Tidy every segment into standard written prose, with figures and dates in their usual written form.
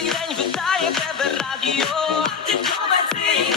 Każdy dzień wydaje TV radio antykomercyjne.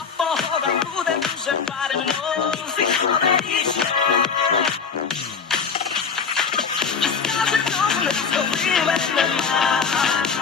A pochoda budę duże pary mną i psychodeliczne. I z każdym nowym rozkoływem ma.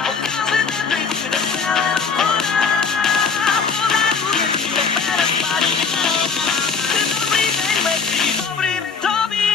Bo każdy dobry tyle całe pora. Podaruję ci operę spali. Ty dobry dzień, Messi, dobry tobie.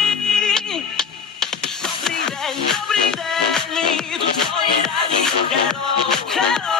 Dobry dzień, i tu twoje radio, hello, hello.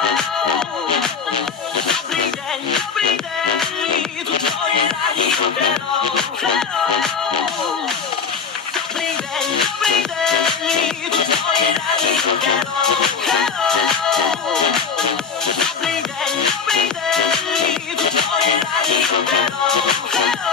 Dobry dzień, i tu twoje radio, hello, hello. Dobry dzień, i tu twoje radio, hello, hello. Dobry dzień, i tu twoje radio, hello, hello.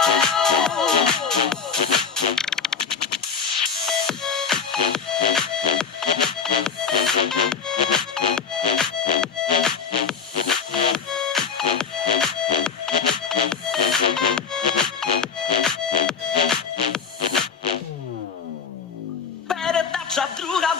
Передача друга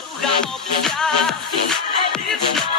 опція, епічна.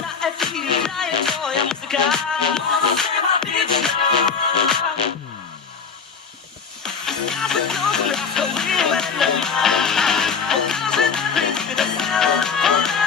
На ефірі грає твоя музика, монотематична. Скажи, кожен раз, коли мене нема, покажи, де прийти до себе пора.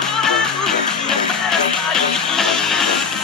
Подарує ці переспаді.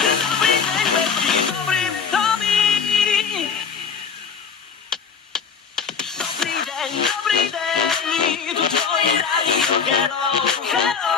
Ти добрий день, Мессі, добрий тобі. Добрий день, і тут твоє радіо, hello, hello.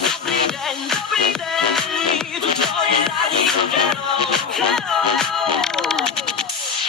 Добрий день, і тут твоє радіо, hello, hello.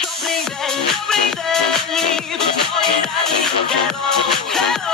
Добрий день, і тут твоє радіо, hello, hello.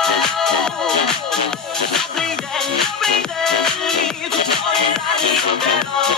Добрий день, і тут твоє радіо, hello, hello.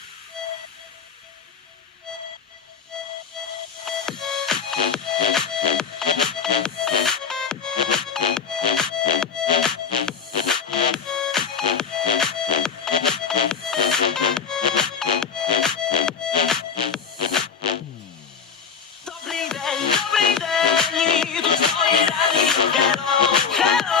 Добрий день, і тут твоє радіо, hello, hello.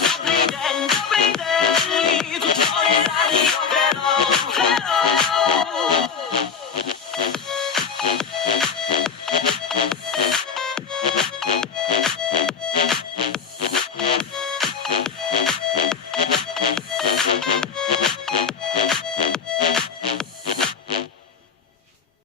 Добрий день, і тут твоє радіо,